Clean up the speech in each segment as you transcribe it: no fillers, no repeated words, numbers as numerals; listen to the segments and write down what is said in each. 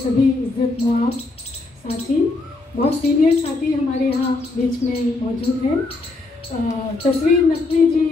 सभी इज्जत मुआब साथी, बहुत सीनियर साथी हमारे यहाँ बीच में मौजूद हैं। तस्वीर नकवी जी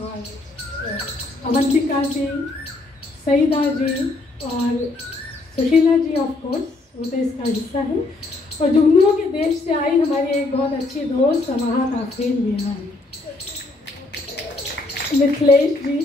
और अवंतिका जी, सईदा जी और सुशीला जी ऑफ कोर्स, वो तो इसका हिस्सा है। और जुगनुओं के देश से आई हमारी एक बहुत अच्छी दोस्त समाहत आफरीन भी यहाँ है। मिथिलेश जी,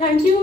थैंक यू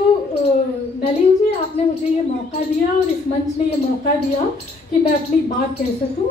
नलिन जी, आपने मुझे ये मौका दिया और इस मंच ने ये मौका दिया कि मैं अपनी बात कह सकूं।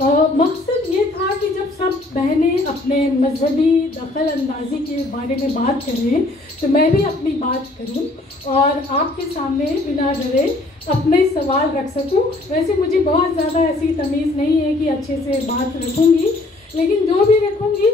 और मकसद ये था कि जब सब बहनें अपने मजहबी दखल अंदाजी के बारे में बात करें तो मैं भी अपनी बात करूं और आपके सामने बिना डरे अपने सवाल रख सकूं। वैसे मुझे बहुत ज़्यादा ऐसी तमीज़ नहीं है कि अच्छे से बात रखूंगी, लेकिन जो भी रखूंगी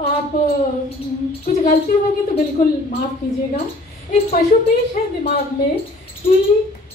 आप कुछ गलती होगी तो बिल्कुल माफ़ कीजिएगा। एक पशुपेश है दिमाग में कि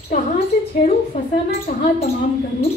कहाँ से छेड़ूं फसाना कहाँ तमाम करूं।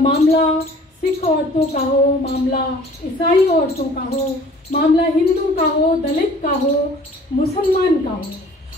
मामला सिख औरतों का हो, मामला ईसाई औरतों का हो, मामला हिंदू का हो, दलित का हो, मुसलमान का हो,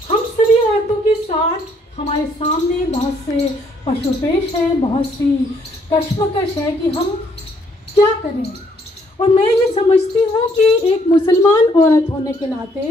हम सभी औरतों के साथ हमारे सामने बहुत से पशुपेश है, बहुत सी कश्मकश है कि हम क्या करें। और मैं ये समझती हूँ कि एक मुसलमान औरत होने के नाते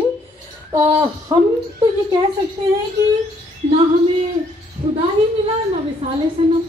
हम तो ये कह सकते हैं कि ना हमें खुदा ही मिला ना विसाले सनम।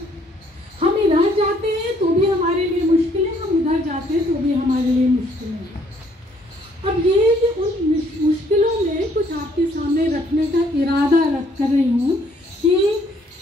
हम इधर जाते हैं तो भी हमारे लिए मुश्किल है, हम इधर जाते हैं तो भी हमारे लिए मुश्किल है। अब ये कि उन मुश्किलों में कुछ आपके सामने रखने का इरादा कर रही हूँ कि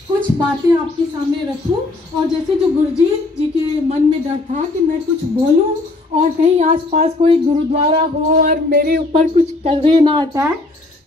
कुछ बातें आपके सामने रखूं। और जैसे जो गुरजीत जी के मन में डर था कि मैं कुछ बोलूं और कहीं आसपास कोई गुरुद्वारा हो और मेरे ऊपर कुछ करे ना अटैक,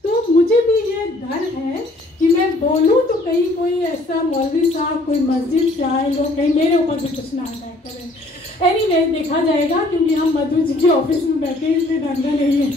तो मुझे भी ये डर है कि मैं बोलूं तो कहीं कोई ऐसा मौलवी साहब कोई मस्जिद से आए लोग कहीं मेरे ऊपर भी कुछ ना अटैक करें। एनीवे देखा जाएगा, क्योंकि हम मधु जी के ऑफिस में बैठे इसलिए डरना नहीं है।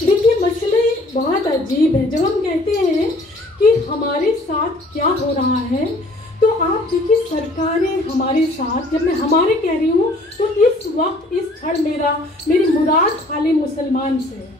देखिए, मसले बहुत अजीब है। जब हम कहते हैं कि हमारे साथ क्या हो रहा है, तो आप देखिए सरकारें हमारे साथ, जब मैं हमारे कह रही हूँ तो इस वक्त इस क्षण मेरी मुराद खाली मुसलमान से है।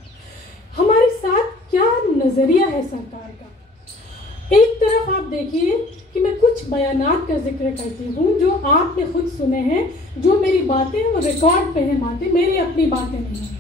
हमारे साथ क्या नज़रिया है सरकार का। एक तरफ आप देखिए कि मैं कुछ बयानात का जिक्र करती हूँ जो आपने खुद सुने हैं, जो मेरी बातें वो रिकॉर्ड पे हैं, बातें मेरी अपनी बातें नहीं हैं।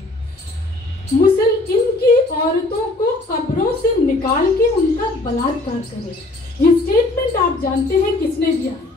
इनकी औरतों को कब्रों से निकाल के उनका बलात्कार करें, ये स्टेटमेंट आप जानते हैं किसने दिया है?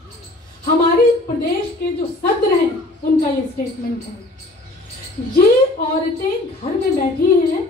हमारे प्रदेश के जो सदर हैं उनका ये स्टेटमेंट है। ये औरतें घर में बैठी हैं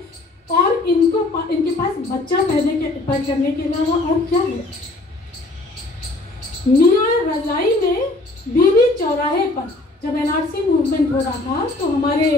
और इनके पास बच्चा पैदा करने के अलावा और क्या है? मियां रजाई में बीवी चौराहे पर जब एनआरसी मूवमेंट हो रहा था तो हमारे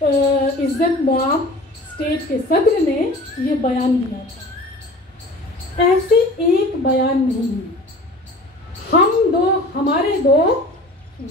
इज्जत मुआब स्टेट के सदर ने ये बयान दिया था। ऐसे एक बयान नहीं है। हम दो, हमारे दो,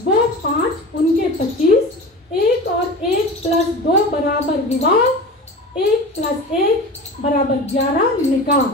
वो 5, उनके 25, 1 और 1 + 2 बराबर विवाह, 1 + 1 बराबर 11 निकाह।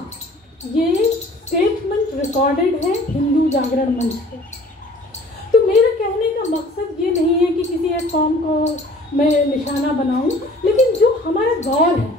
ये स्टेटमेंट रिकॉर्डेड है हिंदू जागरण मंच पे। तो मेरा कहने का मकसद ये नहीं है कि किसी एक कौम को मैं निशाना बनाऊं, लेकिन जो हमारा दौर है,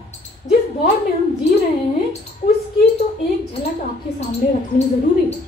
जिस दौर में हम जी रहे हैं, उसकी तो एक झलक आपके सामने रखनी ज़रूरी है।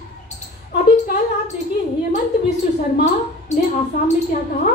अभी कल आप देखिए हेमंत बिस्व शर्मा ने आसाम में क्या कहा,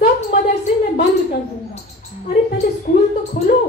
सब मदरसे में बंद कर दूंगा। अरे पहले स्कूल तो खोलो।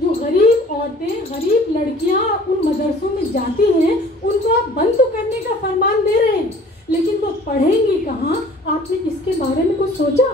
जो गरीब औरतें, गरीब लड़कियां उन मदरसों में जाती हैं, उनको आप बंद तो करने का फरमान दे रहे हैं, लेकिन वो पढ़ेंगी कहाँ? आपने इसके बारे में कुछ सोचा?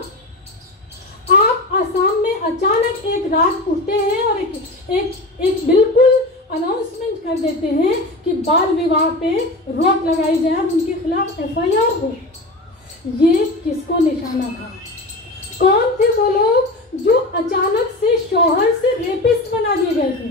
आप असम में अचानक एक रात उठते हैं और एक बिल्कुल अनाउंसमेंट कर देते हैं कि बाल विवाह पे रोक लगाई जाए और उनके खिलाफ FIR हो। ये किसको निशाना था? कौन थे वो लोग जो अचानक से शौहर से रेपिस्ट बना दिए गए थे?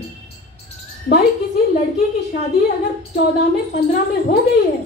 भाई, किसी लड़की की शादी अगर 14 में 15 में हो गई है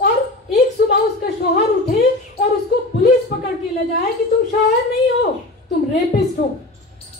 और एक सुबह उसका शौहर उठे और उसको पुलिस पकड़ के ले जाए कि तुम शौहर नहीं हो, तुम रेपिस्ट हो,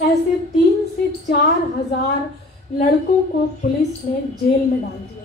ऐसे 3 से 4 हजार लड़कों को पुलिस ने जेल में डाल दिया।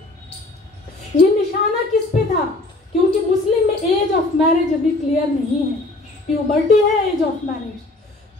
ये निशाना किस पे था? क्योंकि मुस्लिम में एज ऑफ मैरिज अभी क्लियर नहीं है, प्यूबर्टी है एज ऑफ मैरिज।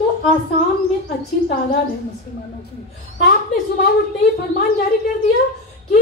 तो आसाम में अच्छी तादाद है मुसलमानों की। आपने सुबह उठते ही फरमान जारी कर दिया कि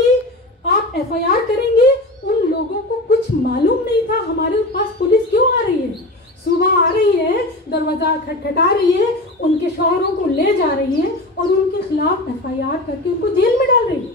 FIR करेंगे, उन लोगों को कुछ मालूम नहीं था हमारे पास पुलिस क्यों आ रही है। सुबह आ रही है, दरवाजा खटखटा रही है, उनके शौहरों को ले जा रही है और उनके खिलाफ FIR करके उनको जेल में डाल रही है।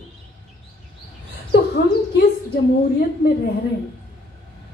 तो हम किस जमहूरियत में रह रहे हैं,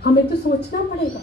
हमें तो सोचना पड़ेगा।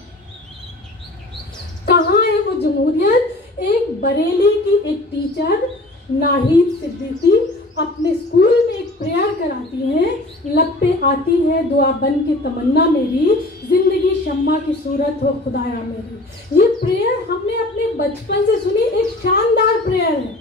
कहाँ है वो जमहूरियत? एक बरेली की एक टीचर नाहिद सिद्दीकी अपने स्कूल में एक प्रेयर कराती हैं, लब पे आती है दुआ बन के तमन्ना मेरी, जिंदगी शम्मा की सूरत हो खुदाया मेरी। ये प्रेयर हमने अपने बचपन से सुनी, एक शानदार प्रेयर है।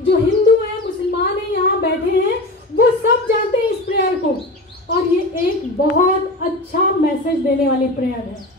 जो हिंदू हैं, मुसलमान हैं, यहाँ बैठे हैं, वो सब जानते हैं इस प्रेयर को, और ये एक बहुत अच्छा मैसेज देने वाली प्रेयर है।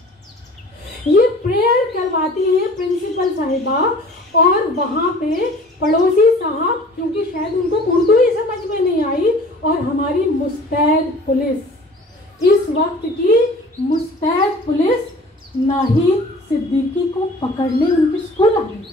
ये प्रेयर करवाती है प्रिंसिपल साहिबा, और वहाँ पे पड़ोसी साहब, क्योंकि शायद उनको उर्दू ही समझ में नहीं आई, और हमारी मुस्तैद पुलिस, इस वक्त की मुस्तैद पुलिस नाहिद सिद्दीकी को पकड़ने उनके स्कूल आ गई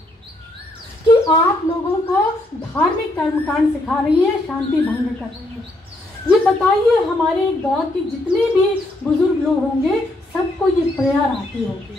कि आप लोगों को धार्मिक कर्मकांड सिखा रही है, शांति भंग कर रही है। ये बताइए, हमारे एक दौर के जितने भी बुजुर्ग लोग होंगे, सबको ये प्रेयर आती होगी।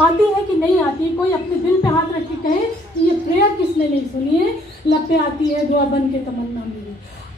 आती है कि नहीं आती? कोई अपने दिल पे हाथ रख के कहे कि ये प्रेयर किसने नहीं सुनी है? लब पे आती है दुआ बन के तमन्ना मेरी।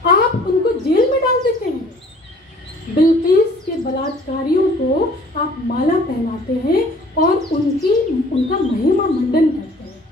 आप उनको जेल में डाल देते हैं। बिल्किस के बलात्कारियों को आप माला पहनाते हैं और उनका महिमा मंडन करते हैं।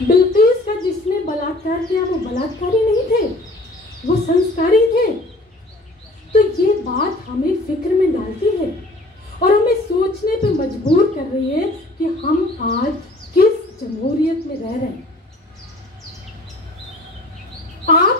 बिल्किस का जिसने बलात्कार किया वो बलात्कारी नहीं थे, वो संस्कारी थे। तो ये बात हमें फिक्र में डालती है और हमें सोचने पे मजबूर कर रही है कि हम आज किस जमहूरियत में रह रहे हैं। आप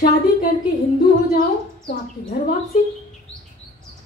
शादी करके हिंदू हो जाओ तो आपके घर वापसी,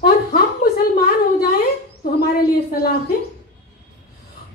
और हम मुसलमान हो जाएं तो हमारे लिए सलाख है,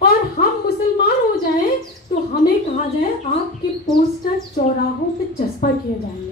और हम मुसलमान हो जाएं तो हमें कहा जाए आपके पोस्टर चौराहों पे चस्पा किए जाएंगे,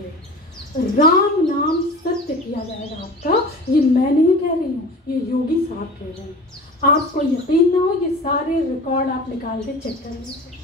राम नाम सत्य किया जाएगा आपका। ये मैं नहीं कह रही हूँ, ये योगी साहब कह रहे हैं। आपको यकीन ना हो, ये सारे रिकॉर्ड आप निकाल के चेक कर लीजिए।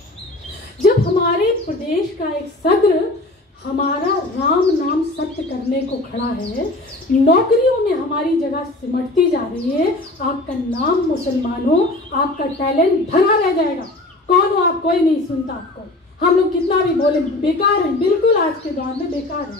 जब हमारे प्रदेश का एक सदर हमारा राम नाम सत्य करने को खड़ा है, नौकरियों में हमारी जगह सिमटती जा रही है, आपका नाम मुसलमान हो, आपका टैलेंट धरा रह जाएगा। कौन हो आप? कोई नहीं सुनता आपको। हम लोग कितना भी बोले बेकार हैं, बिल्कुल आज के दौर में बेकार हैं,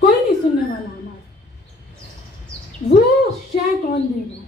कोई नहीं सुनने वाला हमारा। वो शय कौन देगा?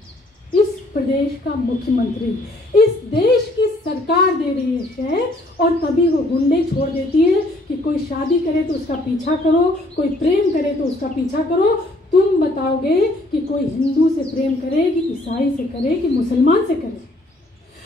इस प्रदेश का मुख्यमंत्री, इस देश की सरकार दे रही है शय, और तभी वो गुंडे छोड़ देती है कि कोई शादी करे तो उसका पीछा करो, कोई प्रेम करे तो उसका पीछा करो। तुम बताओगे कि कोई हिंदू से प्रेम करे कि ईसाई से करे कि मुसलमान से करे?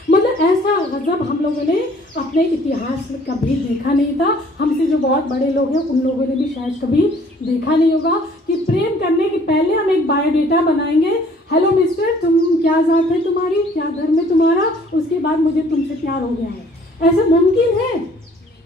मतलब ऐसा गजब हम लोगों ने अपने इतिहास में कभी देखा नहीं था। हमसे जो बहुत बड़े लोग हैं उन लोगों ने भी शायद कभी देखा नहीं होगा कि प्रेम करने के पहले हम एक बायोडेटा बनाएंगे। हेलो मिस्टर, तुम क्या जात है तुम्हारी, क्या धर्म है तुम्हारा, उसके बाद मुझे तुमसे प्यार हो गया है। ऐसा मुमकिन है?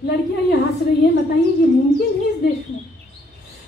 लड़कियां ये हंस रही हैं, बताइए ये मुमकिन है इस देश में?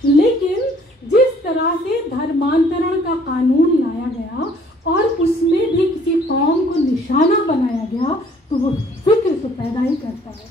लेकिन जिस तरह से धर्मांतरण का कानून लाया गया और उसमें भी किसी कौम को निशाना बनाया गया, तो वो फिक्र तो पैदा ही करता है।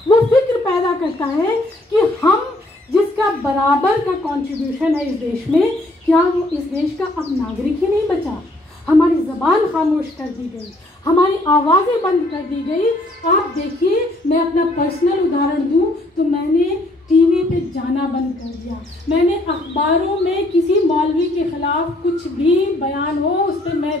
वो फिक्र पैदा करता है कि हम जिसका बराबर का कंट्रीब्यूशन है इस देश में, क्या वो इस देश का अब नागरिक ही नहीं बचा? हमारी ज़बान खामोश कर दी गई, हमारी आवाज़ें बंद कर दी गई। आप देखिए, मैं अपना पर्सनल उदाहरण दूं तो मैंने टीवी पे जाना बंद कर दिया। मैंने अखबारों में किसी मौलवी के खिलाफ कुछ भी बयान हो उस पर मैं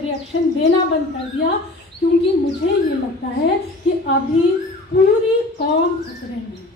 रिएक्शन देना बंद कर दिया, क्योंकि मुझे ये लगता है कि अभी पूरी कौम खतरे में है।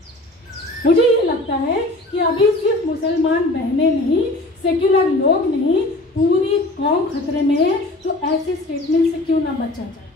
मुझे ये लगता है कि अभी सिर्फ मुसलमान बहनें नहीं, सेक्युलर लोग नहीं, पूरी कौम खतरे में है। तो ऐसे स्टेटमेंट से क्यों ना बचा जाए?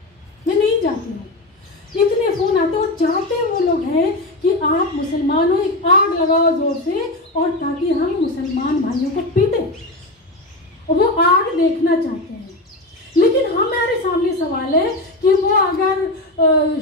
मैं नहीं चाहती हूँ। इतने फ़ोन आते और चाहते वो लोग हैं कि आप मुसलमानों एक आग लगाओ जोर से, और ताकि हम मुसलमान भाइयों को पीटे, और वो आग देखना चाहते हैं। लेकिन हमारे सामने सवाल है कि वो अगर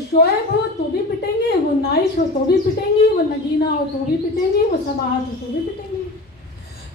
शोएब हो तो भी पिटेंगे, वो नाइश हो तो भी पिटेंगी, वो नगीना हो तो भी पिटेंगी, वो समाज हो तो भी पिटेंगे।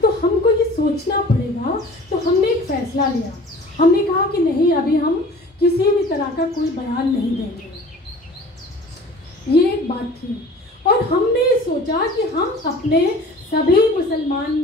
तो हमको ये सोचना पड़ेगा। तो हमने एक फैसला लिया, हमने कहा कि नहीं, अभी हम किसी भी तरह का कोई बयान नहीं देंगे। ये एक बात थी। और हमने सोचा कि हम अपने सभी मुसलमान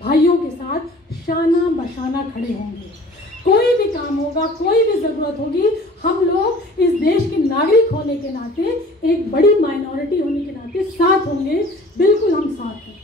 भाइयों के साथ शाना बशाना खड़े होंगे। कोई भी काम होगा, कोई भी ज़रूरत होगी, हम लोग इस देश के नागरिक होने के नाते, एक बड़ी माइनॉरिटी होने के नाते साथ होंगे। बिल्कुल हम साथ हैं।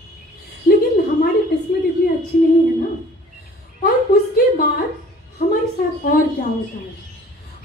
लेकिन हमारी किस्मत इतनी अच्छी नहीं है ना। और उसके बाद हमारे साथ और क्या होता है,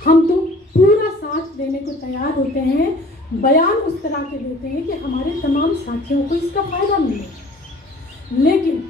हम तो पूरा साथ देने को तैयार होते हैं, बयान उस तरह के देते हैं कि हमारे तमाम साथियों को इसका फ़ायदा मिले। लेकिन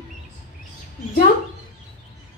जब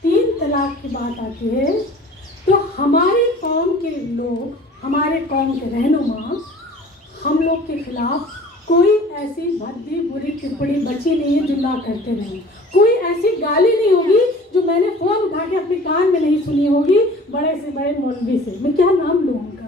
3 तलाक की बात आती है तो हमारे कौम के लोग, हमारे कौम के रहनुमा, हम लोग के खिलाफ कोई ऐसी भद्दी बुरी टिप्पणी बची नहीं है जो ना करते रहे। कोई ऐसी गाली नहीं होगी जो मैंने फ़ोन उठा के अपने कान में नहीं सुनी होगी बड़े से बड़े मौलवी से। मैं क्या नाम लूँ उनका।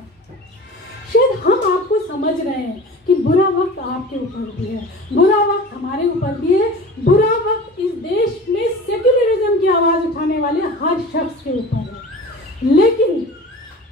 शायद हम आपको समझ रहे हैं कि बुरा वक्त आपके ऊपर भी है, बुरा वक्त हमारे ऊपर भी है, बुरा वक्त इस देश में सेक्युलरिज्म की आवाज़ उठाने वाले हर शख्स के ऊपर है। लेकिन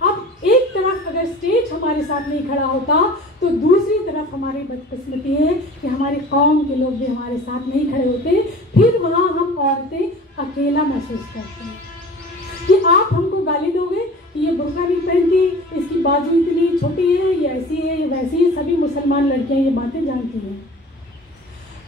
अब एक तरफ अगर स्टेट हमारे साथ नहीं खड़ा होता तो दूसरी तरफ हमारी बदकिस्मती है कि हमारी कौम के लोग भी हमारे साथ नहीं खड़े होते। फिर वहाँ हम औरतें अकेला महसूस करते हैं कि आप हमको गाली दोगे कि ये बुर्का नहीं पहनती, इसकी बाजू इतनी छोटी है, ये ऐसी है, ये वैसी है। सभी मुसलमान लड़कियाँ ये बातें जानती हैं।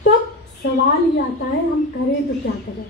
तब सवाल ये आता है, हम करें तो क्या करें,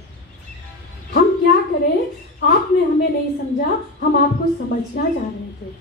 हम क्या करें। आपने हमें नहीं समझा, हम आपको समझना चाह रहे थे।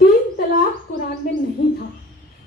3 तलाक कुरान में नहीं था।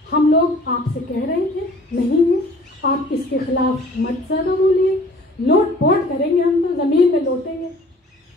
हम लोग आपसे कह रहे थे नहीं है, आप इसके खिलाफ मत ज़्यादा बोलिए, लोट पोट करेंगे, हम तो ज़मीन में लौटेंगे।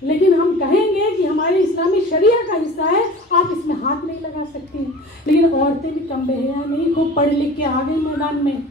लेकिन हम कहेंगे कि हमारे इस्लामी शरिया का हिस्सा है, आप इसमें हाथ नहीं लगा सकती। लेकिन औरतें भी कम बेहया नहीं, खूब पढ़ लिख के आ गई मैदान में।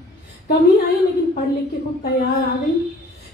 कमी आई लेकिन पढ़ लिख के खूब तैयार आ गई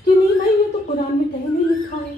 कि नहीं भाई, ये तो कुरान में कहीं नहीं लिखा है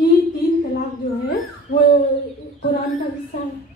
कि 3 तलाक जो है वो कुरान का हिस्सा है।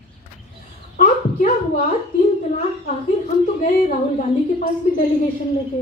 अब क्या हुआ, 3 तलाक आखिर हम तो गए राहुल गांधी के पास भी डेलीगेशन लेके,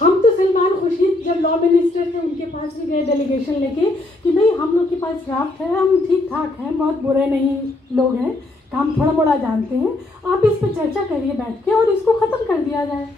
हम तो सलमान खुर्शीद जब लॉ मिनिस्टर थे उनके पास भी गए डेलीगेशन लेके कि भाई हम लोग के पास ड्राफ्ट है, हम ठीक ठाक हैं, बहुत बुरे नहीं लोग हैं, काम थोड़ा मोड़ा जानते हैं, आप इस पर चर्चा करिए बैठ के और इसको ख़त्म कर दिया जाए।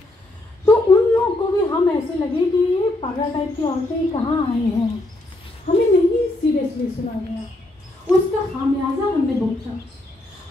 तो उन लोगों को भी हम ऐसे लगे कि ये पागल टाइप की औरतें कहाँ आए हैं, हमें नहीं सीरियसली सुना गया। उसका खामियाजा हमने भुगता।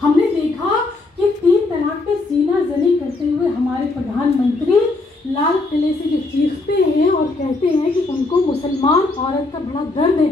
हमने देखा कि 3 तलाक पे सीना जनी करते हुए हमारे प्रधानमंत्री लाल किले से जो चीखते हैं और कहते हैं कि उनको मुसलमान औरत का बड़ा दर्द है,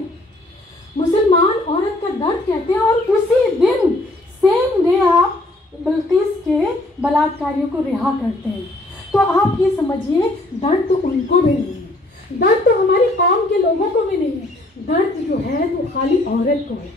मुसलमान औरत का दर्द कहते हैं, और उसी दिन सेम डे आप बिल्किस के बलात्कारियों को रिहा करते हैं। तो आप ये समझिए, दर्द तो उनको भी नहीं है, दर्द तो हमारी कौम के लोगों को भी नहीं है, दर्द जो है वो खाली औरत को है।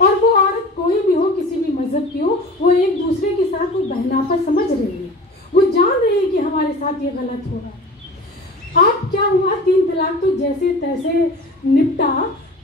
और वो औरत कोई भी हो, किसी भी मजहब की हो, वो एक दूसरे के साथ वो बहनापा समझ रही है, वो जान रही है कि हमारे साथ ये गलत हो रहा है। अब क्या हुआ, 3 तलाक तो जैसे तैसे निपटा।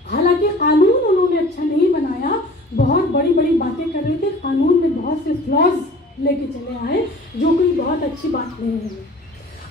हालांकि कानून उन्होंने अच्छा नहीं बनाया, बहुत बड़ी बड़ी बातें कर रहे थे, कानून में बहुत से फ्लॉज लेके चले आए, जो कोई बहुत अच्छी बात नहीं है।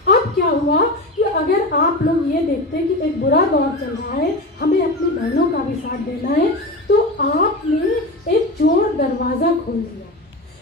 अब क्या हुआ कि अगर आप लोग ये देखते हैं कि एक बुरा दौर चल रहा है, हमें अपनी बहनों का भी साथ देना है, तो आपने एक चोर दरवाज़ा खोल दिया,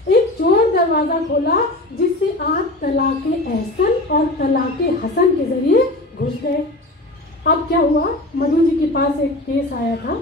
एक चोर दरवाज़ा खोला जिससे आप तलाक़े एहसन और तलाक़े हसन के ज़रिए घुस गए। अब क्या हुआ, मधु जी के पास एक केस आया था,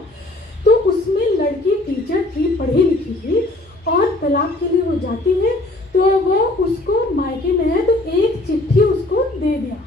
तो उसमें लड़की टीचर थी, पढ़ी लिखी थी, और तलाक के लिए वो जाती है, तो वो उसको मायके में है तो एक चिट्ठी उसको दे दिया,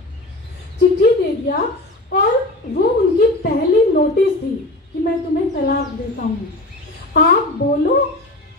चिट्ठी दे दिया, और वो उनकी पहली नोटिस थी कि मैं तुम्हें तलाक देता हूँ, आप बोलो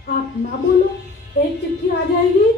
आप ना बोलो। एक चिट्ठी आ जाएगी,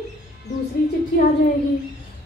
दूसरी चिट्ठी आ जाएगी,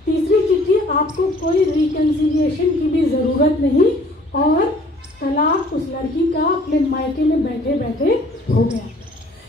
तीसरी चिट्ठी, आपको कोई रिकन्सिलिएशन की भी ज़रूरत नहीं, और तलाक उस लड़की का अपने मायके में बैठे बैठे हो गया।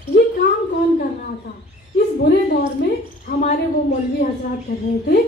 ये काम कौन कर रहा था इस बुरे दौर में? हमारे वो मौलवी हजरात कर रहे थे,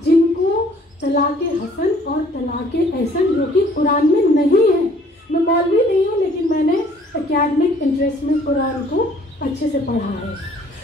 जिनको तलाक़े हसन और तलाक़े एहसन, जो कि कुरान में नहीं है। मैं मौलवी नहीं हूँ, लेकिन मैंने एकेडमिक इंटरेस्ट में कुरान को अच्छे से पढ़ा है।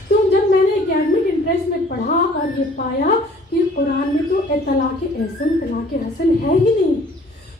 तो जब मैंने एकेडमिक इंटरेस्ट में पढ़ा और ये पाया कि कुरान में तो तलाक़े एहसन तलाक़े हसन है ही नहीं,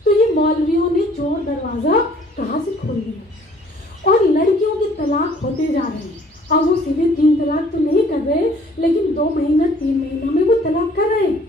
तो ये मौलवियों ने चोर दरवाज़ा कहाँ से खोल दिया, और लड़कियों की तलाक होते जा रहे हैं। अब वो सीधे 3 तलाक तो नहीं कर रहे, लेकिन 2 महीना 3 महीना में वो तलाक कर रहे हैं,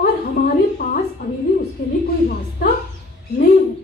और हमारे पास अभी भी उसके लिए कोई रास्ता नहीं है।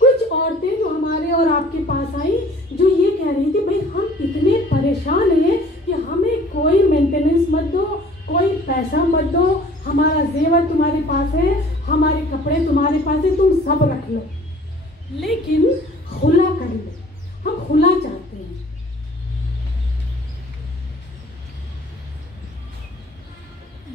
कुछ औरतें जो हमारे और आपके पास आई, जो ये कह रही थी, भाई हम इतने परेशान हैं कि हमें कोई मेंटेनेंस मत दो, कोई पैसा मत दो, हमारा जेवर तुम्हारे पास है, हमारे कपड़े तुम्हारे पास है, तुम सब रख लो, लेकिन खुला कर लो, हम खुला चाहते हैं।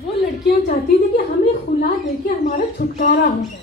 वो लड़कियां चाहती थी कि हमें खुला देके हमारा छुटकारा हो जाए।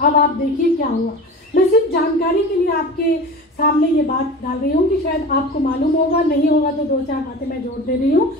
अब आप देखिए क्या हुआ। मैं सिर्फ जानकारी के लिए आपके सामने ये बात डाल रही हूँ कि शायद आपको मालूम होगा, नहीं होगा तो 2-4 बातें मैं जोड़ दे रही हूँ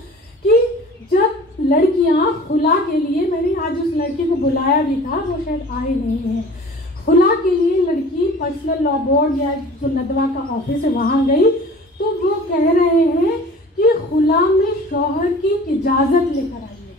कि जब लड़कियाँ खुला के लिए, मैंने आज उस लड़की को बुलाया भी था, वो शायद आए नहीं है, खुला के लिए लड़की पर्सनल लॉ बोर्ड या जो नदवा का ऑफिस है वहाँ गई, तो वो कह रहे हैं कि खुला में शौहर की इजाज़त लेकर आइए,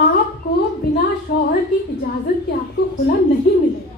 आपको बिना शौहर की इजाज़त के आपको खुला नहीं मिलेगा।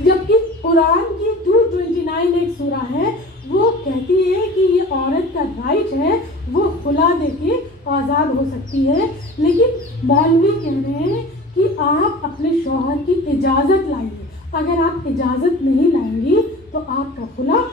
जबकि कुरान की 229 एक सूरा है, वो कहती है कि ये औरत का राइट है, वो खुला देके आज़ाद हो सकती है, लेकिन मौलवी कह रहे हैं कि आप अपने शौहर की इजाज़त लाइए, अगर आप इजाज़त नहीं लाएंगी तो आपका खुला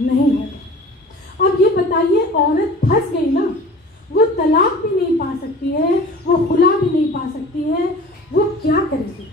नहीं होगा। अब ये बताइए, औरत फंस गई ना, वो तलाक भी नहीं पा सकती है, वो खुला भी नहीं पा सकती है, वो क्या करेगी?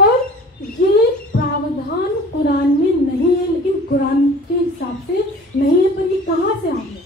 और ये प्रावधान कुरान में नहीं है, लेकिन कुरान के हिसाब से नहीं है, पर ये कहाँ से आ गया?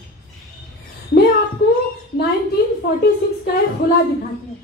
मैं आपको 1946 का एक खुला दिखाती हूँ।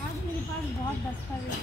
आज मेरे पास बहुत दस्तावेज,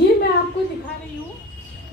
ये मैं आपको दिखा रही हूँ।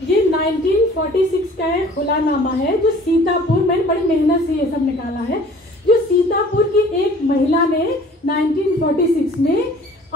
ये 1946 का एक खुलानामा है जो सीतापुर, मैंने बड़ी मेहनत से ये सब निकाला है, जो सीतापुर की एक महिला ने 1946 में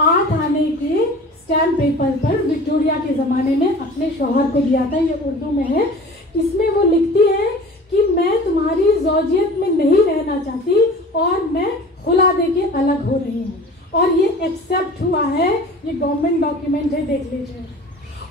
8 आने के स्टैम्प पेपर पर विक्टोरिया के ज़माने में अपने शौहर को दिया था। ये उर्दू में है। इसमें वो लिखती है कि मैं तुम्हारी ज़ौजियत में नहीं रहना चाहती और मैं खुला देके अलग हो रही हूँ, और ये एक्सेप्ट हुआ है, ये गवर्नमेंट डॉक्यूमेंट है, देख लीजिए।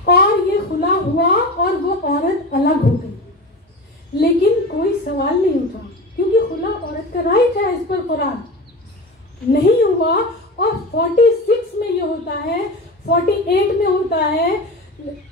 और ये खुला हुआ और वो औरत अलग हो गई, लेकिन कोई सवाल नहीं उठा, क्योंकि खुला औरत का राइट है, इस पर कुरान नहीं हुआ। और 46 में ये होता है, 48 में होता है,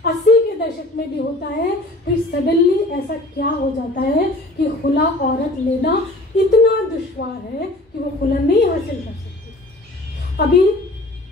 80 के दशक में भी होता है। फिर सडनली ऐसा क्या हो जाता है कि खुला औरत लेना इतना दुश्वार है कि वो खुला नहीं हासिल कर सकती। अभी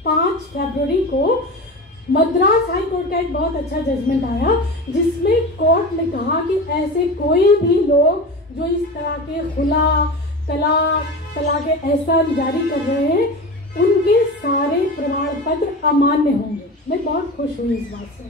5 फरवरी को मद्रास हाई कोर्ट का एक बहुत अच्छा जजमेंट आया, जिसमें कोर्ट ने कहा कि ऐसे कोई भी लोग जो इस तरह के खुला, तलाक एहसान जारी कर रहे हैं, उनके सारे प्रमाण पत्र अमान्य होंगे। मैं बहुत खुश हुई इस बात से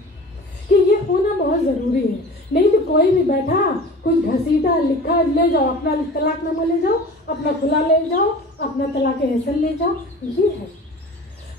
कि ये होना बहुत ज़रूरी है, नहीं तो कोई भी बैठा कुछ घसीटा लिखा ले जाओ, अपना तलाकनामा ले जाओ, अपना खुला ले जाओ, अपना तलाक एहसान ले जाओ। ये है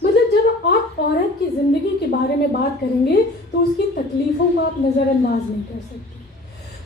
मतलब जब आप औरत की ज़िंदगी के बारे में बात करेंगे तो उसकी तकलीफ़ों को आप नज़रअंदाज नहीं कर सकते।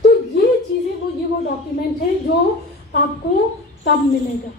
तो ये चीज़ें वो डॉक्यूमेंट है जो आपको तब मिलेगा,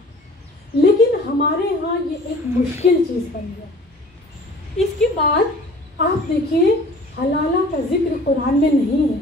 लेकिन हमारे यहाँ ये एक मुश्किल चीज़ बन गया। इसके बाद आप देखिए, हलाला का जिक्र कुरान में नहीं है,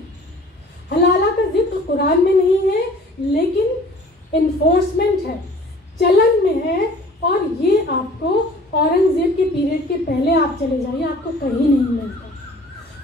हलाला का जिक्र कुरान में नहीं है, लेकिन इन्फोर्समेंट है, चलन में है। और ये आपको औरंगजेब के पीरियड के पहले आप चले जाइए, आपको कहीं नहीं मिलता,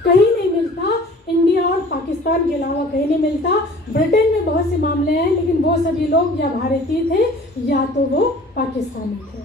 कहीं नहीं मिलता। इंडिया और पाकिस्तान के अलावा कहीं नहीं मिलता। ब्रिटेन में बहुत से मामले हैं, लेकिन वो सभी लोग या भारतीय थे या तो वो पाकिस्तानी थे।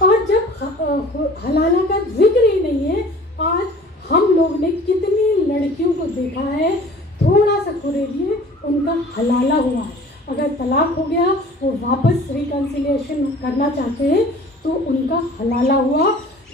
और जब हलाला का जिक्र ही नहीं है, आज हम लोग ने कितनी लड़कियों को देखा है, थोड़ा सा खुरेदिए उनका हलाला हुआ है, अगर तलाक हो गया वो वापस रिकन्सिलिएशन करना चाहते हैं तो उनका हलाला हुआ।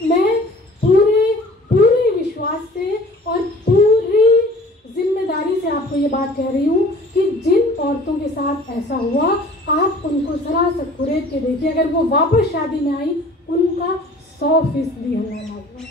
मैं पूरे विश्वास से और पूरी जिम्मेदारी से आपको ये बात कह रही हूँ कि जिन औरतों के साथ ऐसा हुआ, आप उनको जरा सा खुरेद के देखिए, अगर वो वापस शादी में आई, उनका 100% हलाला हुआ।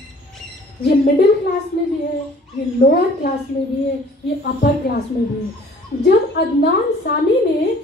ये मिडिल क्लास में भी है, ये लोअर क्लास में भी है, ये अपर क्लास में भी है। जब अदनान सामी ने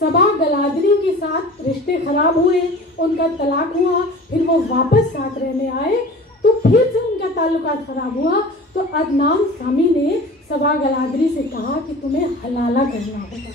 सबा गलादरी के साथ रिश्ते खराब हुए, उनका तलाक हुआ, फिर वो वापस साथ रहने आए, तो फिर से उनका ताल्लुकात खराब हुआ, तो अदनान सामी ने सबा गलादरी से कहा कि तुम्हें हलाला करना होगा।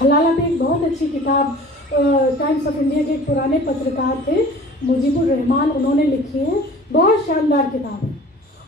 हलाला पे एक बहुत अच्छी किताब टाइम्स ऑफ इंडिया के एक पुराने पत्रकार थे मुजीबुर रहमान, उन्होंने लिखी है, बहुत शानदार किताब है।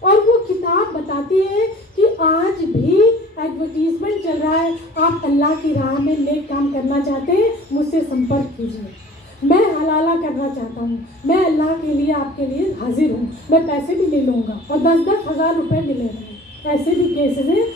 और वो किताब बताती है कि आज भी एडवर्टीजमेंट चल रहा है, आप अल्लाह की राह में नेक काम करना चाहते हैं, मुझसे संपर्क कीजिए, मैं हलाला करना चाहता हूँ, मैं अल्लाह के लिए आपके लिए हाजिर हूँ, मैं पैसे भी ले लूँगा और 10-10 हज़ार रुपये मिलेंगे। ऐसे भी केसेस हैं।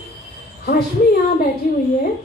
हाशमी यहाँ बैठी हुई है,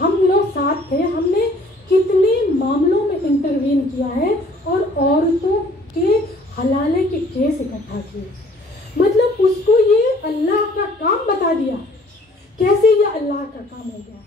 हम लोग साथ थे, हमने कितने मामलों में इंटरवीन किया है और औरतों के हलाले के केस इकट्ठा किए। मतलब उसको ये अल्लाह का काम बता दिया, कैसे ये अल्लाह का काम हो गया।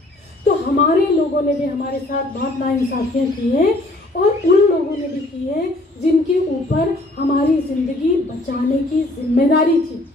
तो हमारे लोगों ने भी हमारे साथ बहुत नाइंसाफियाँ की हैं और उन लोगों ने भी की है जिनके ऊपर हमारी ज़िंदगी बचाने की जिम्मेदारी थी।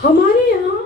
हमारे यहाँ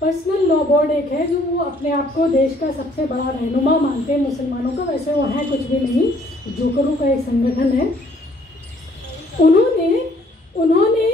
पर्सनल लॉ बोर्ड एक है जो वो अपने आप को देश का सबसे बड़ा रहनुमा मानते हैं मुसलमानों का, वैसे वो है कुछ भी नहीं, जोकरों का एक संगठन है। उन्होंने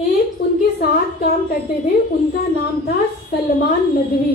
एक उनके साथ काम करते थे, उनका नाम था सलमान नदवी।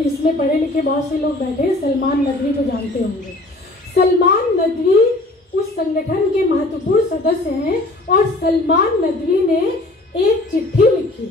इसमें पढ़े लिखे बहुत से लोग बैठे हैं, सलमान नदवी को जानते होंगे। सलमान नदवी उस संगठन के महत्वपूर्ण सदस्य हैं और सलमान नदवी ने एक चिट्ठी लिखी।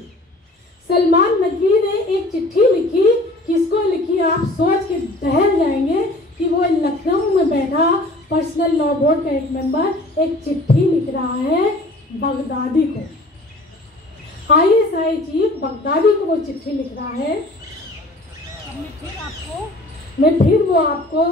सलमान नदवी ने एक चिट्ठी लिखी, किसको लिखी आप सोच के दहल जाएंगे कि वो लखनऊ में बैठा पर्सनल लॉ बोर्ड का एक मेंबर एक चिट्ठी लिख रहा है बगदादी को, ISI चीफ बगदादी को वो चिट्ठी लिख रहा है। मैं फिर वो आपको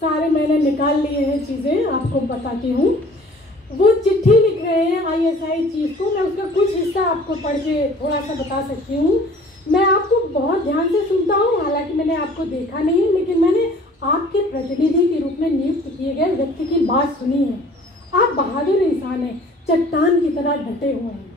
सारे मैंने निकाल लिए हैं चीज़ें, आपको बताती हूँ। वो चिट्ठी लिख रहे हैं ISI चीफ को, मैं उसका कुछ हिस्सा आपको पढ़ के थोड़ा सा बता सकती हूँ। मैं आपको बहुत ध्यान से सुनता हूँ, हालांकि मैंने आपको देखा नहीं, लेकिन मैंने आपके प्रतिनिधि के रूप में नियुक्त किए गए व्यक्ति की बात सुनी है। आप बहादुर इंसान हैं, चट्टान की तरह डटे हुए हैं।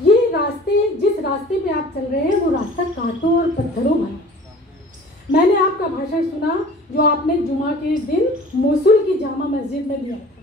ये रास्ते, जिस रास्ते पे आप चल रहे हैं वो रास्ता कांटों और पत्थरों भरा। मैंने आपका भाषण सुना जो आपने जुमा के दिन मोसुल की जामा मस्जिद में दिया था।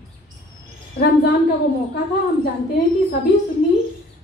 रमज़ान का वो मौका था, हम जानते हैं कि सभी सुन्नी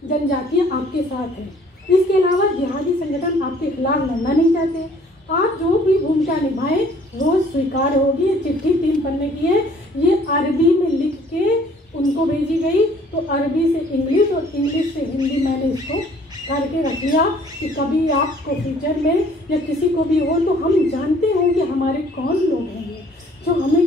जनजातियाँ आपके साथ हैं। इसके अलावा जिहादी संगठन आपके खिलाफ लड़ना नहीं चाहते। आप जो भी भूमिका निभाएं वो स्वीकार होगी। ये चिट्ठी 3 पन्ने की है, ये अरबी में लिख के उनको भेजी गई, तो अरबी से इंग्लिश और इंग्लिश से हिंदी मैंने इसको करके रख लिया कि कभी आपको फ्यूचर में या किसी को भी हो तो हम जानते होंगे हमारे कौन लोग हैं जो हमें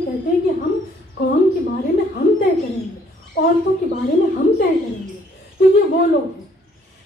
कहते हैं कि हम कौम के बारे में हम तय करेंगे, औरतों के बारे में हम तय करेंगे, तो ये वो लोग हैं।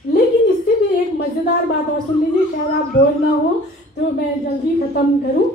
लेकिन इससे भी एक मज़ेदार बात और सुन लीजिए, शायद आप बोर ना हो तो मैं जल्दी ख़त्म करूं।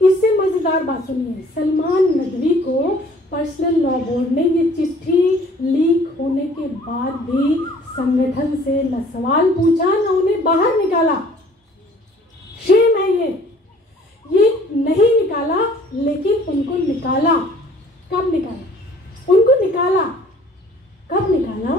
इससे मज़ेदार बात सुनिए, सलमान नदवी को पर्सनल लॉ बोर्ड ने ये चिट्ठी लीक होने के बाद भी संगठन से न सवाल पूछा न उन्हें बाहर निकाला। शेम है ये नहीं निकाला, लेकिन उनको निकाला। कब निकाला? उनको निकाला कब निकाला?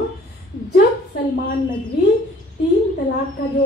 जब सलमान नदवी 3 तलाक का जो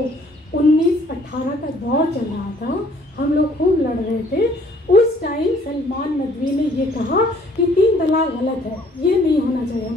1918 का दौर चल रहा था, हम लोग खूब लड़ रहे थे, उस टाइम सलमान नदवी ने ये कहा कि 3 तलाक गलत है, ये नहीं होना चाहिए,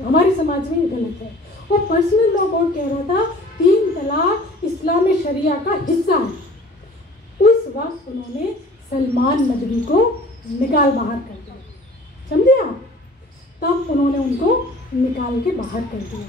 हमारे समाज में ये गलत है। वो पर्सनल लॉ बोर्ड कह रहा था 3 तलाक इस्लामी शरिया का हिस्सा है। उस वक्त उन्होंने सलमान नदवी को निकाल बाहर कर दिया, समझे आप? तब उन्होंने उनको निकाल के बाहर कर दिया।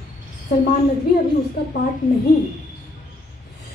सलमान नदवी अभी उसका पार्ट नहीं है।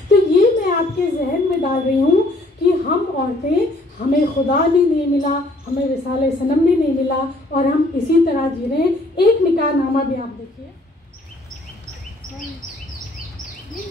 तो ये मैं आपके जहन में डाल रही हूँ कि हम औरतें, हमें खुदा भी नहीं मिला, हमें रिसाले सनम भी नहीं मिला और हम इसी तरह जी रहे हैं। एक निकाहनामा भी आप देखिए,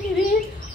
मेरे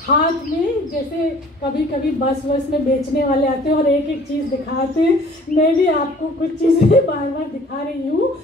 हाथ में जैसे कभी कभी बस में बेचने वाले आते हैं और एक एक चीज़ दिखाते हैं, मैं भी आपको कुछ चीज़ें बार बार दिखा रही हूँ।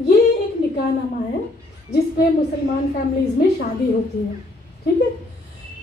ये एक निकाहनामा है जिस पे मुसलमान फैमिलीज़ में शादी होती है, ठीक है।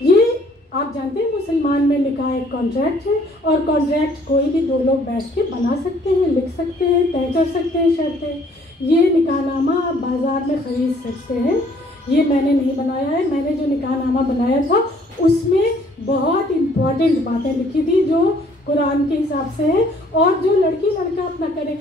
ये आप जानते हैं मुसलमान में निकाह एक कॉन्ट्रैक्ट है और कॉन्ट्रैक्ट कोई भी 2 लोग बैठ के बना सकते हैं, लिख सकते हैं, तय कर सकते हैं शर्तें। ये निकाहनामा आप बाज़ार में ख़रीद सकते हैं। ये मैंने नहीं बनाया है, मैंने जो निकाहनामा बनाया था उसमें बहुत इम्पॉर्टेंट बातें लिखी थी जो कुरान के हिसाब से है और जो लड़की लड़का अपना करे,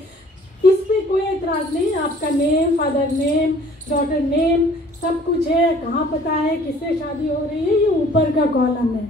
इस पर कोई एतराज़ नहीं, आपका name, father name, daughter name सब कुछ है, कहाँ पता है, किससे शादी हो रही है, ये ऊपर का कॉलम है।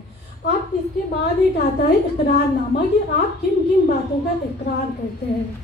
आप इसके बाद एक आता है इकरारनामा कि आप किन किन बातों का इकरार करते हैं।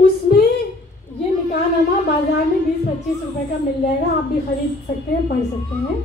उसमें ये निकाहनामा बाज़ार में 20-25 रुपए का मिल जाएगा, आप भी ख़रीद सकते हैं, पढ़ सकते हैं।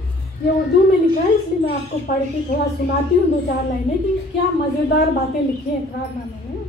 ये उर्दू में लिखा है, इसलिए मैं आपको पढ़ के थोड़ा सुनाती हूँ 2-4 लाइनें कि क्या मज़ेदार बातें लिखी हैं इकरारनामे में।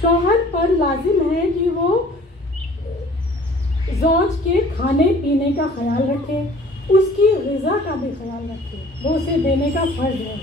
शौहर पर लाजिम है कि वो ज़ौज के खाने पीने का ख्याल रखे, उसकी ग़िज़ा का भी ख्याल रखे, वो उसे देने का फ़र्ज है।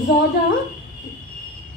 ज़ौजा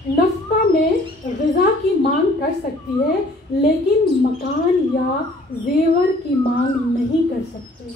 नफ़क़ा में ग़िज़ा की मांग कर सकती है, लेकिन मकान या ज़ेवर की मांग नहीं कर सकती।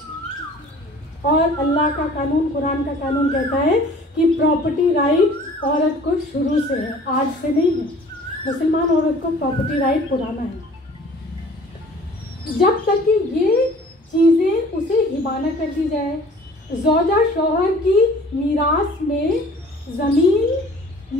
और अल्लाह का कानून, कुरान का कानून कहता है कि प्रॉपर्टी राइट औरत को शुरू से है, आज से नहीं है। मुसलमान औरत को प्रॉपर्टी राइट पुराना है। जब तक कि ये चीज़ें उसे हिबाना कर दी जाए। ज़ौजा शौहर की मीरास में ज़मीन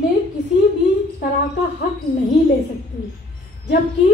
में किसी भी तरह का हक नहीं ले सकती, जबकि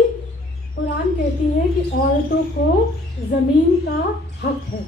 कुरान कहती है कि औरतों को ज़मीन का हक है।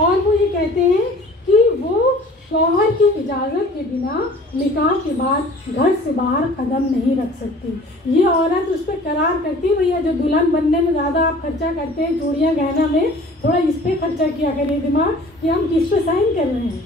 और वो ये कहते हैं कि वो शौहर की इजाज़त के बिना निकाह के बाद घर से बाहर कदम नहीं रख सकती। ये औरत उस पर करार करती, भैया जो दुल्हन बनने में ज़्यादा आप खर्चा करते हैं चूड़ियाँ गहना में, थोड़ा इस पर खर्चा किया करिए दिमाग कि हम किस पे साइन कर रहे हैं,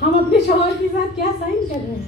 हम अपने शौहर के साथ क्या साइन कर रहे हैं।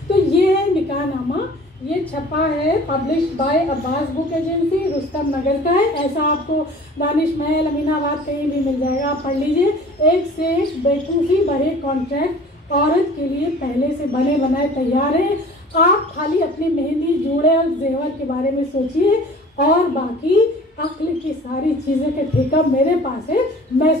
तो ये है निकाहनामा, ये छपा है, publish by Abbas book agency, Rustam Nagar का है। ऐसा आपको दानिश महल, अमीनाबाद कहीं भी मिल जाएगा, आप पढ़ लीजिए। एक से एक बेवकूफ़ी भरे कॉन्ट्रैक्ट औरत के लिए पहले से बने बनाए तैयार हैं। आप खाली अपने मेहंदी, जूड़े और जेवर के बारे में सोचिए, और बाकी अक्ल की सारी चीज़ें का ठेका मेरे पास है, मैं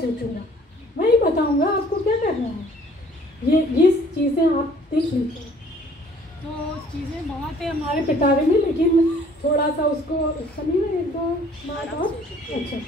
सोचूंगा, मैं ही बताऊंगा आपको क्या करना है। ये चीज़ें आप देख लीजिए। तो चीज़ें बहुत है हमारे पिटारे में, लेकिन थोड़ा सा उसको सभी में एक दो बात और। अच्छा,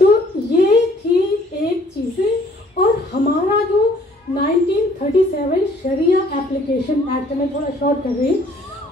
तो ये थी एक चीज़ें। और हमारा जो 1937 शरिया एप्लीकेशन एक्ट, में थोड़ा शॉर्ट कर रही हूँ,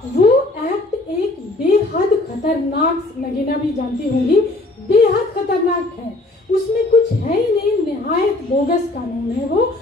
वो एक्ट एक बेहद खतरनाक, नगीना भी जानती होंगी, बेहद खतरनाक है। उसमें कुछ है ही नहीं, निहायत बोगस कानून है वो,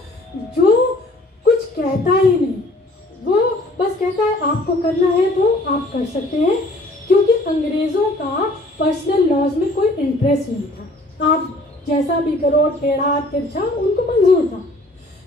जो कुछ कहता ही नहीं। वो बस कहता है आपको करना है तो आप कर सकते हैं, क्योंकि अंग्रेज़ों का पर्सनल लॉज में कोई इंटरेस्ट नहीं था। आप जैसा भी करो, टेढ़ा तिरछा, उनको मंजूर था।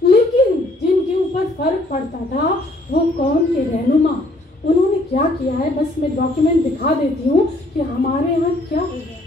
लेकिन जिनके ऊपर फर्क पड़ता था वो कौन के रहनुमा, उन्होंने क्या किया है, बस मैं डॉक्यूमेंट दिखा देती हूँ कि हमारे यहाँ क्या हो गया।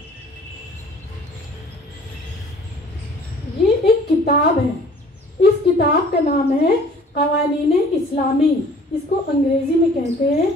ये एक किताब है, इस किताब का नाम है कवानीन इस्लामी, इसको अंग्रेजी में कहते हैं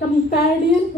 कंपैरियन,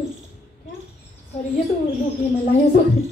सॉरी ये तो उर्दू की मैं सॉरी,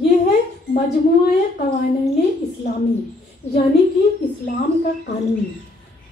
ये है मजमुआ कवानीन इस्लामी, यानी कि इस्लाम का कानून।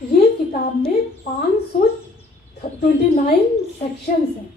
ये किताब में 529 सेक्शंस हैं,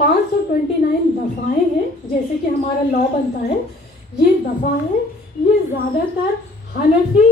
529 दफ़ाएँ हैं, जैसे कि हमारा लॉ बनता है, ये दफ़ा है। ये ज़्यादातर हनफी,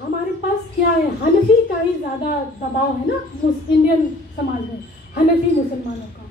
हमारे पास क्या है, हनफी का ही ज़्यादा दबाव है ना इंडियन समाज में, हनफी मुसलमानों का।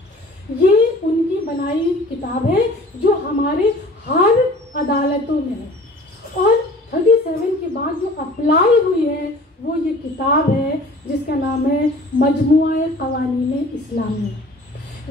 ये उनकी बनाई किताब है जो हमारे हर अदालतों में है। और 37 के बाद जो अप्लाई हुई है वो ये किताब है जिसका नाम है मजमुआ कवानीन इस्लामी।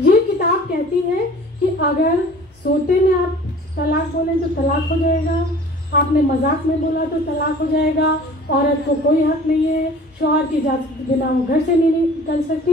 ये किताब कहती है कि अगर सोते में आप तलाक बोलें तो तलाक हो जाएगा, आपने मजाक में बोला तो तलाक हो जाएगा, औरत को कोई हक नहीं है, शौहर की इजाज़त के बिना वो घर से नहीं निकल सकती।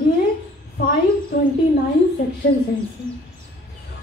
ये 529 सेक्शंस हैं इसमें।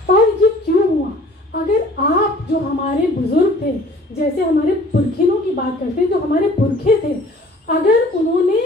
और ये क्यों हुआ? अगर आप जो हमारे बुजुर्ग थे, जैसे हमारे पुरखिनों की बात करते हैं, जो हमारे पुरखे थे, अगर उन्होंने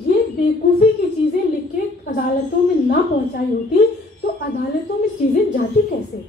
ये बेवकूफ़ी की चीज़ें लिख के अदालतों में ना पहुंचाई होती तो अदालतों में चीज़ें जाती कैसे,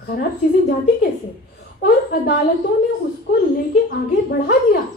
ख़राब चीज़ें जाती कैसे? और अदालतों ने उसको लेके आगे बढ़ा दिया।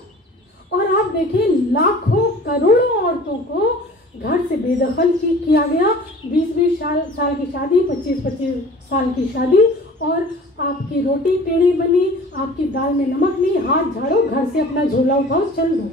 और आप देखिए लाखों करोड़ों औरतों को घर से बेदखल किया गया। 20-20 साल की शादी, 25-25 साल की शादी, और आपकी रोटी टेढ़ी बनी, आपकी दाल में नमक नहीं, हाथ झाड़ो, घर से अपना झोला उठाओ, चल दो।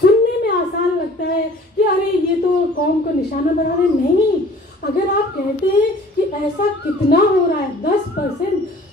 सुनने में आसान लगता है कि अरे ये तो कौम को निशाना बना रहे, नहीं, अगर आप कहते हैं कि ऐसा कितना हो रहा है,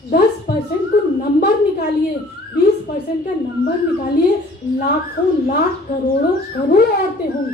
10% को नंबर निकालिए, 20% का नंबर निकालिए, लाखों लाख करोड़ों औरतें होंगी।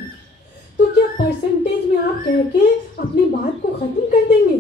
तो क्या परसेंटेज में आप कह के अपनी बात को खत्म कर देंगे?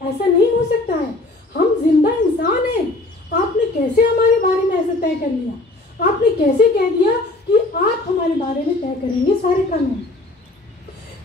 ऐसा नहीं हो सकता है। हम जिंदा इंसान हैं। आपने कैसे हमारे बारे में ऐसा तय कर लिया? आपने कैसे कह दिया कि आप हमारे बारे में तय करेंगे सारे कानून?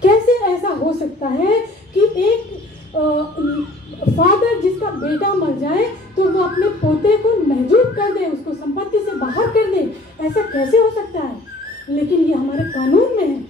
कैसे ऐसा हो सकता है कि एक फादर जिसका बेटा मर जाए तो वो अपने पोते को महजूब कर दे, उसको संपत्ति से बाहर कर दे? ऐसा कैसे हो सकता है? लेकिन ये हमारे कानून में है।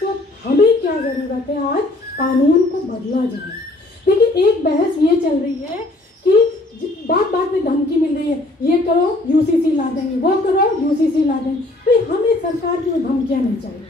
तो हमें क्या ज़रूरत है? आज कानून को बदला जाए। लेकिन एक बहस ये चल रही है कि बात में धमकी मिल रही है, ये करो यूसीसी ला देंगे, वो करो यूसीसी ला देंगे। भाई हमें सरकार की धमकियाँ नहीं चाहिए,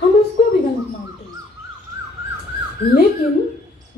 हम उसको भी गलत मानते हैं। लेकिन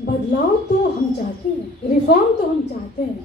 बदलाव तो हम चाहते हैं, रिफॉर्म तो हम चाहते हैं।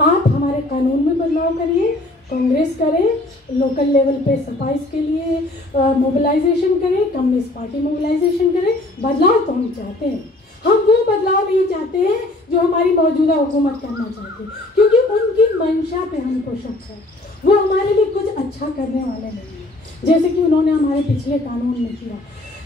आप हमारे कानून में बदलाव करिए, कांग्रेस करे, लोकल लेवल पे सफाई के लिए मोबिलाइजेशन करे, कम्युनिस्ट पार्टी मोबिलाइजेशन करे। बदलाव तो हम चाहते हैं। हम वो बदलाव नहीं चाहते हैं जो हमारी मौजूदा हुकूमत करना चाहती है, क्योंकि उनकी मंशा पे हमको शक है। वो हमारे लिए कुछ अच्छा करने वाले नहीं हैं, जैसे कि उन्होंने हमारे पिछले कानून में किया।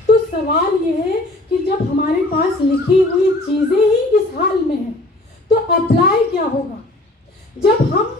तो सवाल ये है कि जब हमारे पास लिखी हुई चीज़ें ही इस हाल में हैं, तो अप्लाई क्या होगा? जब हम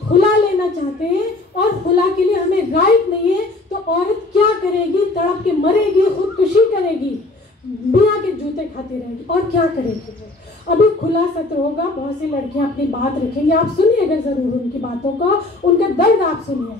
खुला लेना चाहते हैं और खुला के लिए हमें राइट नहीं है, तो औरत क्या करेगी? तड़प के मरेगी, खुदकुशी करेगी, मियाँ के जूते खाती रहेगी, और क्या करेगी वो? अभी खुला सत्र होगा, बहुत सी लड़कियां अपनी बात रखेंगी, आप सुनिएगा ज़रूर उनकी बातों का, उनका दर्द आप सुनिए।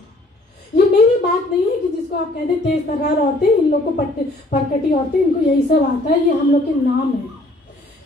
ये मेरी बात नहीं है कि जिसको आप कहते तेज तर्रार औरतें, इन लोग को परकटी औरतें, इनको यही सब आता है, ये हम लोग के नाम है।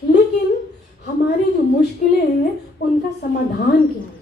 लेकिन हमारी जो मुश्किलें हैं उनका समाधान क्या है?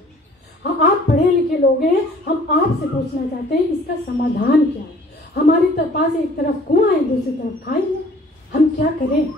हाँ, आप पढ़े लिखे लोग हैं, हम आपसे पूछना चाहते हैं इसका समाधान क्या है? हमारे पास एक तरफ कुआं है, दूसरी तरफ खाई है, हम क्या करें?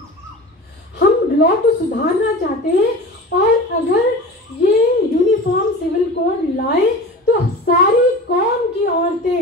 हम लॉ को सुधारना चाहते हैं, और अगर ये यूनिफॉर्म सिविल कोड लाए तो सारी कौम की औरतें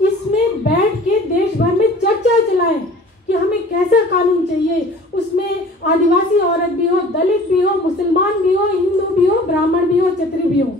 इसमें बैठ के देश भर में चर्चा चलाएं कि हमें कैसा कानून चाहिए। उसमें आदिवासी औरत भी हो, दलित भी हो, मुसलमान भी हो, हिंदू भी हो, ब्राह्मण भी हो, क्षत्रिय भी हो,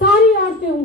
सारी औरतें हों।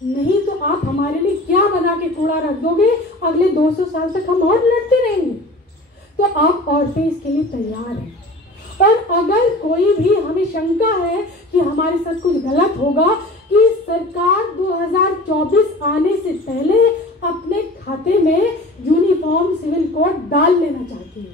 नहीं तो आप हमारे लिए क्या बना के कूड़ा रख दोगे? अगले 200 साल तक हम और लड़ते रहेंगे। तो आप औरतें इसके लिए तैयार हैं। और अगर कोई भी हमें शंका है कि हमारे साथ कुछ गलत होगा, कि सरकार 2024 आने से पहले अपने खाते में यूनिफॉर्म सिविल कोड डाल लेना चाहती है।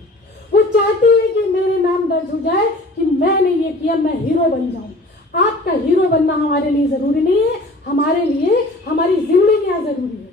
वो चाहती है कि मेरे नाम दर्ज हो जाए कि मैंने ये किया, मैं हीरो बन जाऊं। आपका हीरो बनना हमारे लिए ज़रूरी नहीं है, हमारे लिए हमारी जिंदगियां ज़रूरी है।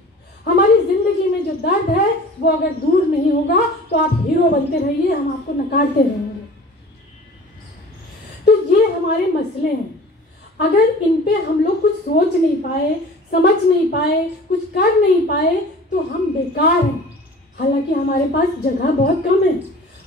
हमारी ज़िंदगी में जो दर्द है वो अगर दूर नहीं होगा तो आप हीरो बनते रहिए, हम आपको नकारते रहेंगे। तो ये हमारे मसले हैं। अगर इन पे हम लोग कुछ सोच नहीं पाए, समझ नहीं पाए, कुछ कर नहीं पाए, तो हम बेकार हैं। हालांकि हमारे पास जगह बहुत कम है,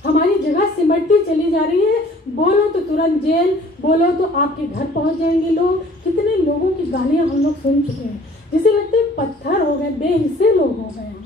हमारी जगह सिमटती चली जा रही है। बोलो तो तुरंत जेल, बोलो तो आपके घर पहुंच जाएंगे लोग। कितने लोगों की गालियां हम लोग सुन चुके हैं, जिसे लगता है पत्थर हो गए, बेहिस्से लोग हो गए हम।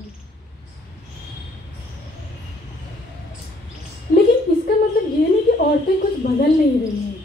लेकिन इसका मतलब ये नहीं कि औरतें कुछ बदल नहीं रही हैं।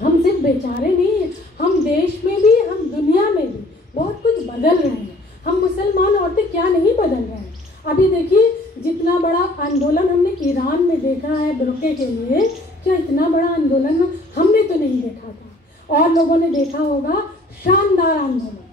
हम सिर्फ बेचारे नहीं हैं, हम देश में भी, हम दुनिया में भी बहुत कुछ बदल रहे हैं। हम मुसलमान औरतें क्या नहीं बदल रहे हैं। अभी देखिए, जितना बड़ा आंदोलन हमने ईरान में देखा है बुर्के के लिए, क्या इतना बड़ा आंदोलन हमने तो नहीं देखा था। और लोगों ने देखा होगा, शानदार आंदोलन।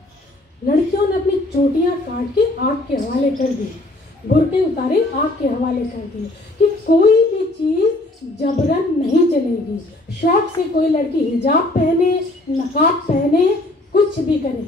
लड़कियों ने अपनी चोटियां काट के आग के हवाले कर दी, बुर्के उतारे आग के हवाले कर दिए, कि कोई भी चीज़ जबरन नहीं चलेगी। शौक से कोई लड़की हिजाब पहने, नकाब पहने, कुछ भी करे,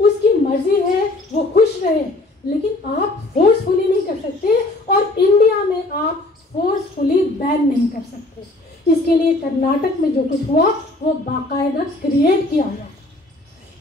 उसकी मर्जी है, वो खुश रहे, लेकिन आप फोर्सफुली नहीं कर सकते। और इंडिया में आप फोर्सफुली बैन नहीं कर सकते। इसके लिए कर्नाटक में जो कुछ हुआ वो बाकायदा क्रिएट किया हुआ,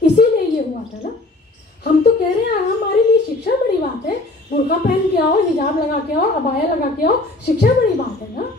इसीलिए ये हुआ था ना। हम तो कह रहे हैं हमारे लिए शिक्षा बड़ी बात है, बुर्का पहन के आओ, हिजाब लगा के आओ, अबाया लगा के आओ, शिक्षा बड़ी बात है ना।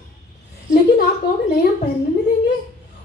लेकिन आप कहोगे नहीं, हम पहनने नहीं देंगे।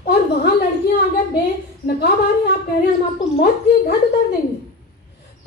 और वहाँ लड़कियाँ अगर बेनकाब आ रही हैं, आप कह रहे हैं हम आपको मौत के घाट उतार देंगे।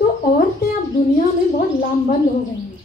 तो औरतें अब दुनिया में बहुत लामबंद हो गई हैं।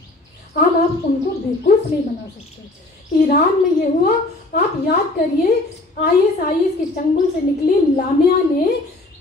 अब आप उनको बेवकूफ़ नहीं बना सकते। ईरान में ये हुआ। आप याद करिए, ISIS के चंगुल से निकली लामिया ने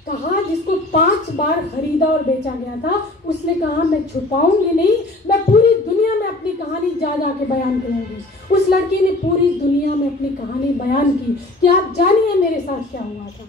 कहा, जिसको 5 बार खरीदा और बेचा गया था, उसने कहा मैं छुपाऊंगी नहीं, मैं पूरी दुनिया में अपनी कहानी जा जा के बयान करूंगी। उस लड़की ने पूरी दुनिया में अपनी कहानी बयान की कि आप जानिए मेरे साथ क्या हुआ था।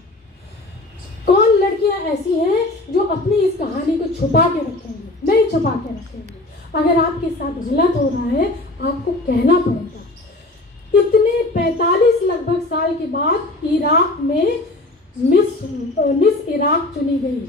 कौन लड़कियां ऐसी हैं जो अपनी इस कहानी को छुपा के रखेंगी? नहीं छुपा के रखेंगी। अगर आपके साथ गलत हो रहा है, आपको कहना पड़ेगा। इतने 45 लगभग साल के बाद इराक में मिस इराक चुनी गई।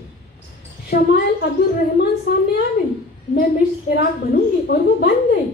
शमाइल अब्दुल रहमान सामने आ गई, मैं मिस इराक बनूंगी, और वो बन गई।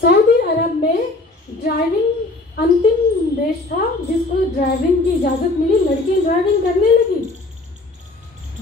सऊदी अरब में ड्राइविंग अंतिम देश था जिसको ड्राइविंग की इजाज़त मिली, लड़कियां ड्राइविंग करने लगी।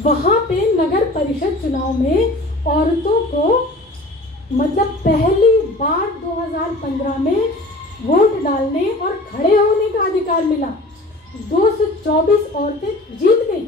वहाँ पे नगर परिषद चुनाव में औरतों को मतलब पहली बार 2015 में वोट डालने और खड़े होने का अधिकार मिला। 224 औरतें जीत गई,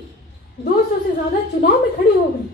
200 से ज़्यादा चुनाव में खड़ी हो गई।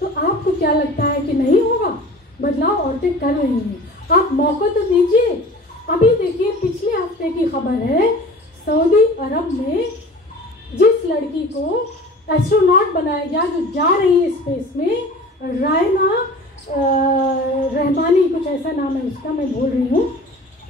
तो आपको क्या लगता है कि नहीं होगा? बदलाव औरतें कर रही हैं, आप मौका तो दीजिए। अभी देखिए, पिछले हफ्ते की खबर है, सऊदी अरब में जिस लड़की को एस्ट्रोनॉट बनाया गया, जो जा रही है स्पेस में, रायना रहमानी कुछ ऐसा नाम है उसका, मैं भूल रही हूँ,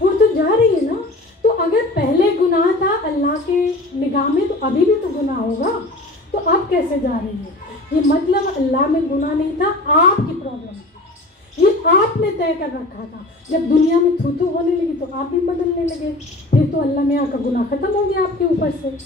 वो तो जा रही है ना। तो अगर पहले गुनाह था अल्लाह के निगाह में, तो अभी भी तो गुनाह होगा। तो अब कैसे जा रही है? ये मतलब अल्लाह में गुनाह नहीं था, आपकी प्रॉब्लम थी, ये आपने तय कर रखा था। जब दुनिया में थू होने लगी तो आप भी बदलने लगे, फिर तो अल्लाह मियाँ का गुनाह खत्म हो गया आपके ऊपर से।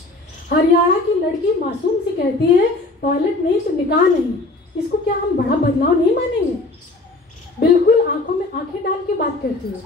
हरियाणा की लड़की मासूम सी कहती है टॉयलेट नहीं तो निकाह नहीं। इसको क्या हम बड़ा बदलाव नहीं मानेंगे? बिल्कुल आंखों में आंखें डाल के बात करती है,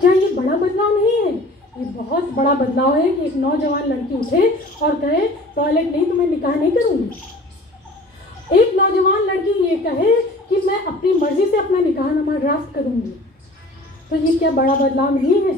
क्या ये बड़ा बदलाव नहीं है? ये बहुत बड़ा बदलाव है कि एक नौजवान लड़की उठे और कहे टॉयलेट नहीं तो मैं निकाह नहीं करूँगी। एक नौजवान लड़की ये कहे कि मैं अपनी मर्जी से अपना निकाहनामा ड्राफ्ट करूँगी। तो ये क्या बड़ा बदलाव नहीं है?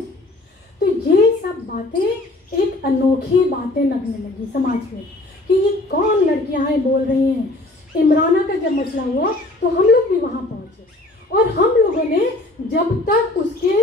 तो ये सब बातें एक अनोखी बातें लगने लगी समाज में कि ये कौन लड़कियां हैं बोल रही हैं। इमराना का जब मसला हुआ तो हम लोग भी वहाँ पहुँचे, और हम लोगों ने जब तक उसके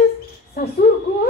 ससुर को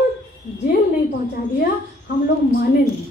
जेल नहीं पहुँचा दिया, हम लोग माने नहीं।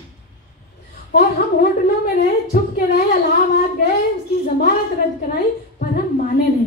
और हम होटलों में रहे, छुप के रहे, इलाहाबाद गए, उसकी जमानत रद्द कराई, पर हम माने नहीं।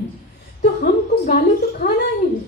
तो हमको गाली तो खाना ही है।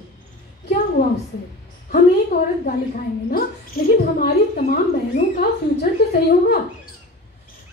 क्या हुआ उससे? हम एक औरत गाली खाएंगे ना, लेकिन हमारी तमाम बहनों का फ्यूचर तो सही होगा।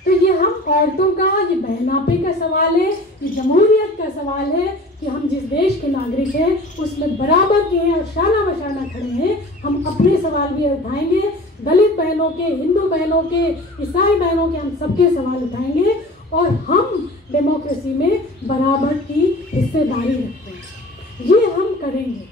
तो ये हम औरतों का, ये बहनापे का सवाल है, ये जमहूरियत का सवाल है कि हम जिस देश के नागरिक हैं उसमें बराबर के हैं और शाना बशाना खड़े हैं। हम अपने सवाल भी उठाएंगे, दलित बहनों के, हिंदू बहनों के, ईसाई बहनों के, हम सबके सवाल उठाएंगे, और हम डेमोक्रेसी में बराबर की हिस्सेदारी रखते हैं। ये हम करेंगे,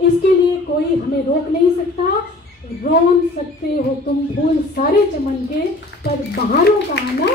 इसके लिए कोई हमें रोक नहीं सकता। रोन सकते हो तुम फूल सारे चमन के, पर बहारों का आना